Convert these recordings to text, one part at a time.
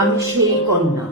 আমি সেই কন্যা,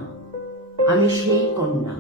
আমি সেই কন্যা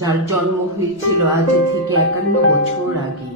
যার জন্ম হয়েছিল আজ থেকে 51 বছর আগে,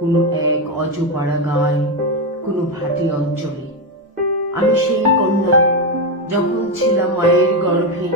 কোনো এক অজপাড়া গাঁয়ে, কোনো ভাটি অঞ্চলে। আমি সেই কন্যা, যখন ছিলাম মায়ের গর্ভে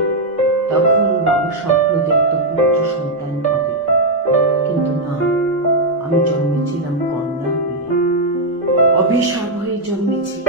তখন বাবা স্বপ্ন দেখত পুত্র সন্তান হবে, কিন্তু না, আমি জন্মেছিলাম কন্যা হয়ে, অভিশাপ হয়ে জন্মেছি।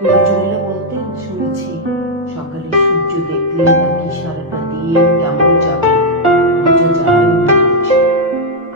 গুরুজনেরা বলতেন, শুনেছি, সকালে সূর্য দেখলে নাকি সারাটা দিন কেমন যাবে, বোঝা যায় না।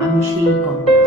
আমি সেই কন্যা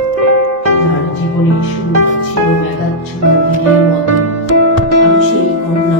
যার জীবনের শুরুটা ছিল মেঘাচ্ছন্ন দিনের মতো। আমি সেই কন্যা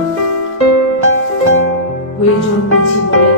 হয়ে জন্মেছি বলে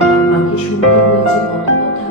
আমার মাকে শুনতে হয়েছে কত কথা।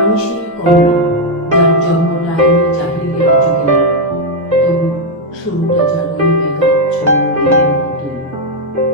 আমি সেই কন্যা যার জন্মটা আইনি জাহিলিয়ার যুগে নয়, তবু শুরুটা যেন ওই মেঘাচ্ছন্ন দিনের মতোই।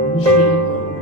আমি সেই কন্যা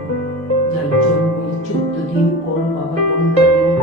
যার জন্মের 14 দিন পর বাবা কন্যা নিয়ে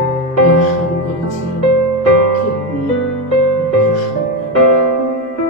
দর্শন করেছিল আক্ষেপ নিয়ে পুত্র সন্তান।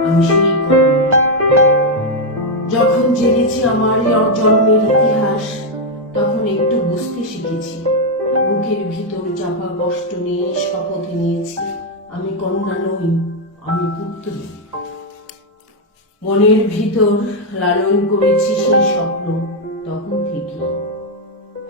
আমি সেই কন্যা যখন জেনেছি আমার জন্মের ইতিহাস, তখন একটু বুঝতে শিখেছি। বুকের ভিতর চাপা কষ্ট নিয়ে শপথ নিয়েছি, আমি কন্যা নই, আমি পুত্র। মনের ভিতর লালন করেছি সেই স্বপ্ন তখন থেকে,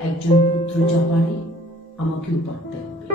একজন পুত্র যা পারে আমাকেও পারতে হবে।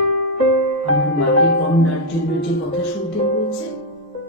আমার মাকে কন্যার জন্য যে কথা শুনতে হয়েছে,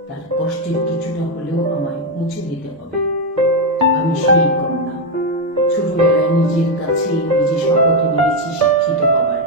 তার কষ্টের কিছুটা হলেও আমায় মুছে দিতে হবে। আমি সেই কন্যা, ছোটবেলায় নিজের কাছে নিজে শপথ নিয়েছি শিক্ষিত হবার,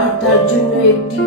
আর তার জন্য একটি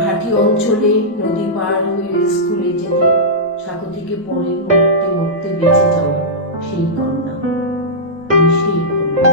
ভাটি অঞ্চলে নদী পার হয়ে স্কুলে যেতে, স্বাগতিকে পড়ে মরতে মরতে বেঁচে যাওয়া সেই কন্যা। আমি সেই কন্যা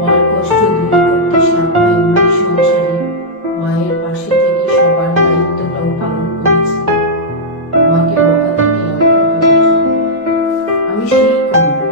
মার কষ্ট দূর করতে সামনে সংসারে মায়ের পাশে থেকে সবার দায়িত্বটাও পালন করেছি, মাকে বকা থেকে রক্ষা করেছি। আমি সেই কন্যা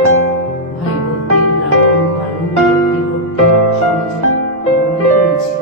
ভাই বোনদের লালন পালন করতে করতে সমাজে বলে ফেলেছি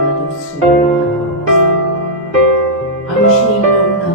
দাদুর শ্রেণী থাকা অবস্থা। আমি সেই কন্যা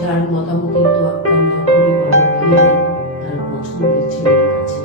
যার মতামতের তোয়াক্কা না করে বাবা বিয়ে দেন তার পছন্দের ছেলের কাছে।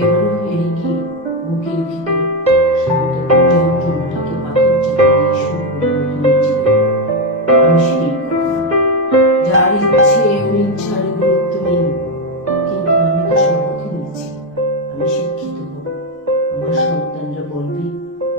এবারও হেরে গিয়ে বুকের ভিতর শান্ত যন্ত্রণাটাকে পাথর চাপা দিয়ে শুরু করে নতুন জীবন। আমি সেই কন্যা যার ইচ্ছে অনিচ্ছার গুরুত্ব নেই, কিন্তু আমি তো শপথ নিয়েছি আমি শিক্ষিত হব। আমার সন্তানরা বলবে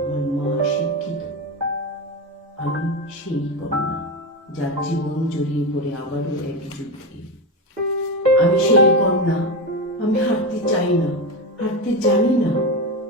আমার মা শিক্ষিত। আমি সেই কন্যা যার জীবন জড়িয়ে পড়ে আবারও একই যুদ্ধে। আমি সেই কন্যা, আমি হারতে চাই না, হারতে জানি না,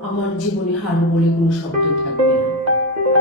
আমার জীবনে হার বলে কোনো শব্দ থাকবে না।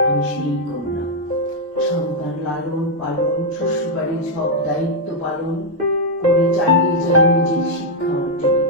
আমি সেই কন্যা সন্তান লালন পালন, শ্বশুরবাড়ির সব দায়িত্ব পালন করে চালিয়ে যাই নিজের শিক্ষা অর্জনে।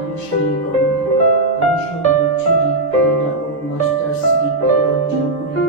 আমি সেই কন্যা, আমি সর্বোচ্চ ডিগ্রি ডাবল মাস্টার্স ডিগ্রি অর্জন করি,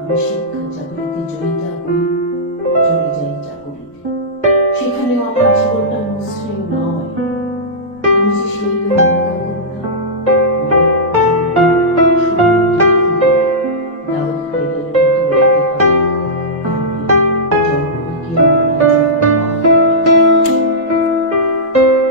আমি শিক্ষা চাকরিতে জড়িত হই, চলে যাই চাকরিতে, সেখানেও আমার জীবনটা মসৃণ নয়। আমি যে সেই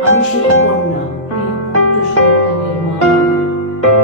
আমি সেই কন্যা পুত্র সন্তানের মা,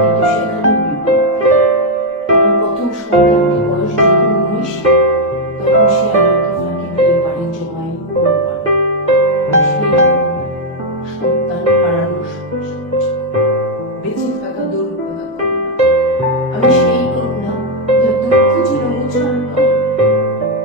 কিন্তু সেখানেও বিপদ। আমার প্রথম সন্তানকে বয়স যখন 19, তখন সে আমাকে ফাঁকি দিয়ে বাড়ি জমায় ওর পারে। আমি সেই কন্যা সন্তান হারানোর বেঁচে থাকা দুর্ভাগা কন্যা। আমি সেই কন্যা যার দুঃখ ছিল মোছার নয়,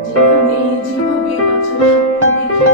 যেখানে যেভাবে বাঁচার স্বপ্ন দেখি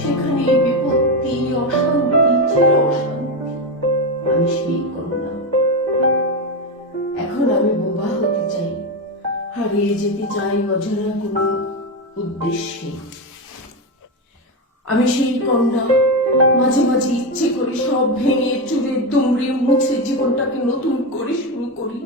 সেখানে বিপত্তি, অশান্তি, চির অশান্তি। আমি সেই কন্যা। এখন আমি বোবা হতে চাই, হারিয়ে যেতে চাই অজানা কোনো উদ্দেশ্যে। আমি সেই কন্যা, মাঝে মাঝে ইচ্ছে করে সব ভেঙে চুরে দুমড়ে মুছে জীবনটাকে নতুন করে শুরু করি,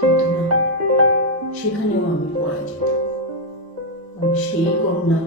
কিন্তু না, সেখানেও আমি পরাজিত। আমি সেই কন্যা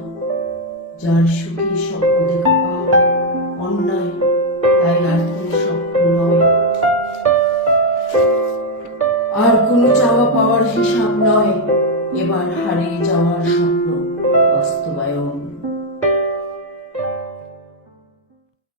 যার সুখী স্বপ্ন দেখা পাপ অন্যায়, তাই আর